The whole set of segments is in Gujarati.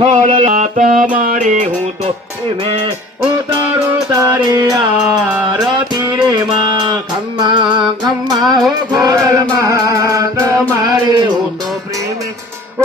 ખોળલા તમારી હું તો પ્રેમે ઉતારો તારે આરતી રે માં ખમ્મા ખમ્મા હો ખોડલમાં તમારે હું તો પ્રેમે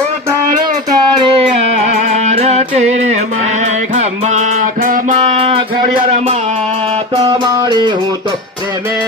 ઉતારો તારે આરતી રે માં ખમા ખમા ઘડિયાળમાં તમારી હું તો પ્રેમે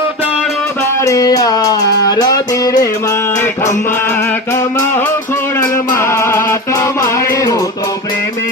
ઉતારો તારે આરતી રે માં ખમ્મા ખમ્મા હો ખોડલમાં તમારે હું તો પ્રેમે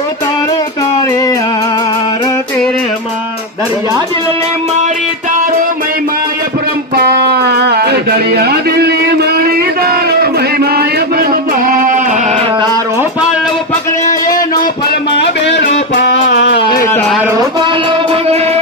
ઉતારો તારે આરતી રે માં દરિયા દિલને મારી તારો મહિમાય પરંપાર દરિયા દિલ્હી મારી તારો મહિમાય પરંપાર તારો પાલવ પકડે એનો ફલમાં બેડો પાર તારો પાલો પકડે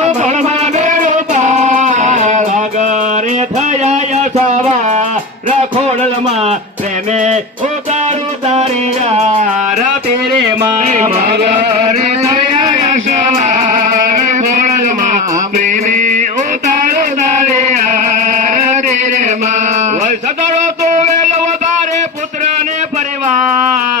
ફળમાં બેડો પાર સાગરે થયા સવા રખોડલમાં પ્રેમે ઉતારો તારે આરતી રે માં મગર થયા સવાર ખોડલમાં પ્રેમે ઉતારો તારે આરતી રે માં સદરો તો વેલ વધારે પુત્ર ને પરિવાર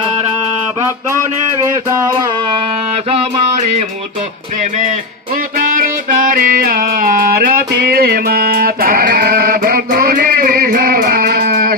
તારા ભક્તો ને વેસાવા સમારે હું તો પ્રેમે ઉતારો તારે આરતી રે માં તારા ભક્તોને સવા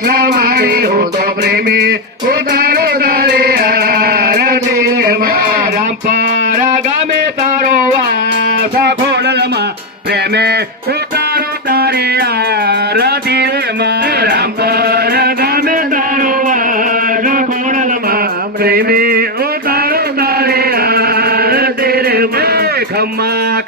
સવારી હું તો પ્રેમે ઉતારો તારે આરતી રે માં રામપરા ગામે તારો વાસ ખોડલમાં પ્રેમે ઉતારો તારે આરતી રે માં રામપર ગામે તારો વાસ ખોડલમાં પ્રેમે ઉતારો તારે આરતી રે માં ખમા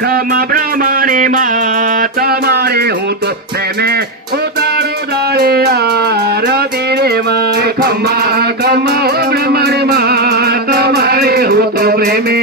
ખમા બ્રહ્મણી માં તમારે હું તો પ્રેમે ઉતારો તારે આરતી રે માં ખમ્મા ખમ્મા હો બ્રહ્મણમાં તમારે હું તો પ્રેમે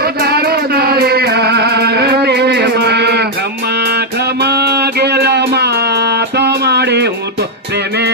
ઉતારો તારે આરતી રે માં ખમા ખમા ગેલામાં તમારે હું તો પ્રેમે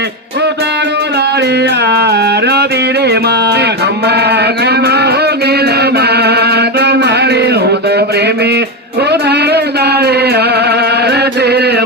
ઉતારો તારે આરતી રે માં ખમ્મા ખમ્મા હો ગેલામાં તમારે હું તો પ્રેમે